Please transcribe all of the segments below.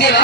देवा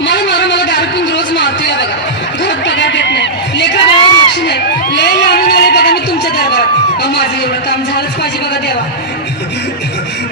मला दारू पिऊन रोज मारतोय बघा. घरात पगार देत नाही, लेकरा बाळावर लक्ष नाही. लय लांबून आले बघा मी तुमच्या दरबारात. माझं एवढं काम झालंच पाहिजे बघा देवा.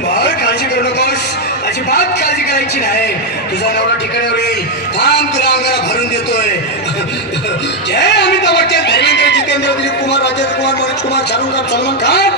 बाळ काळजी करू नकोस, अजिबात काळजी करायची नाही. तुझा नवरा ठिकाणावर येईल. थांब, तुला अंगाला भरून देतोय. जय अमिताभ बच्चन, धर्मेंद्र, जितेंद्र, दिलीप कुमार, राजेश कुमार, मनोज कुमार, शाहरुख खान, सलमान खान.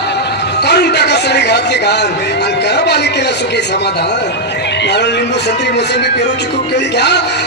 काढून टाका सगळे घरातले घाण आणि करा बालिकेला सुखी समाधान. नारळ, लिंबू, संत्री, मोसंबी, पेरू, चिकू, केळी घ्या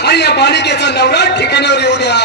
आणि या बालिकेचा नवरा ठिकाणावर येऊ द्या.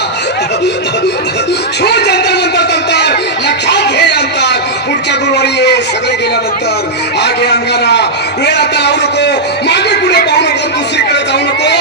छो जंतर मंतर तंतर, लक्षात घे अंतर. पुढच्या गुरुवारी ये, सगळे गेल्यानंतर आगे अंगारा. वेळ आता लावू नको, मागे पुढे पाहू नको, दुसरीकडे जाऊ नको.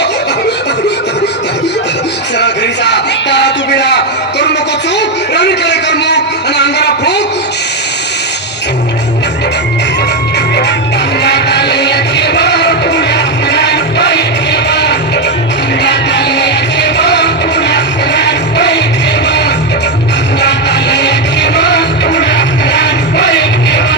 सरळ घरी जा, टाळा उभी राहा, करू नको चूक. राणीकडे कर मुख आणि अंगारा फूक.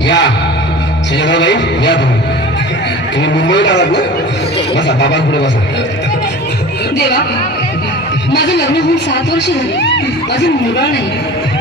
या सुजाताबाई, या तुम्ही मुंबईला आहात ना? बसा, बाबा पुढे बसा. देवा माझं लग्न होऊन 7 वर्ष झाली, माझं मुलगा नाही.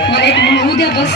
मला एक मूल होऊ द्या बस,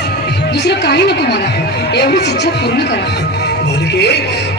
दुसरं काही नको मला. एवढीच इच्छा पूर्ण करा. बालिके,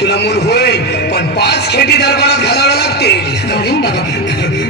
तुला मूल होईल, पण 5 खेटी दरबारात घालाव्या लागतील. घालीन बाबा,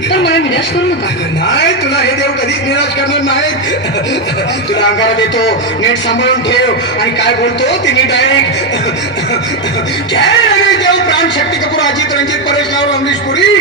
पण मला निराश करू नका. नाही, तुला हे देव कधीच निराश करणार नाहीत. तुला अंगारा देतो, नीट सांभाळून ठेव आणि काय बोलतो ते नीट ऐक. जय रमेश देव, प्राण, शक्ती कपूर, अजित, रंजित, परेश राव, अमरीश पुरी.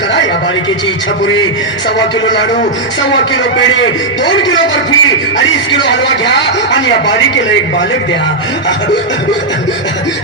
करा या बालिकेची इच्छा पुरी. 1.25 किलो लाडू, 1.25 किलो पेढे, 2 किलो बर्फी, 2.5 किलो हलवा घ्या आणि या बालिकेला एक बालक द्या.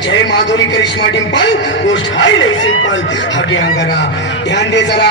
जय माधुरी, करिश्मा, डिंपल, गोष्ट हाय लय सिंपल. हागे अंगारा, ध्यान दे जरा.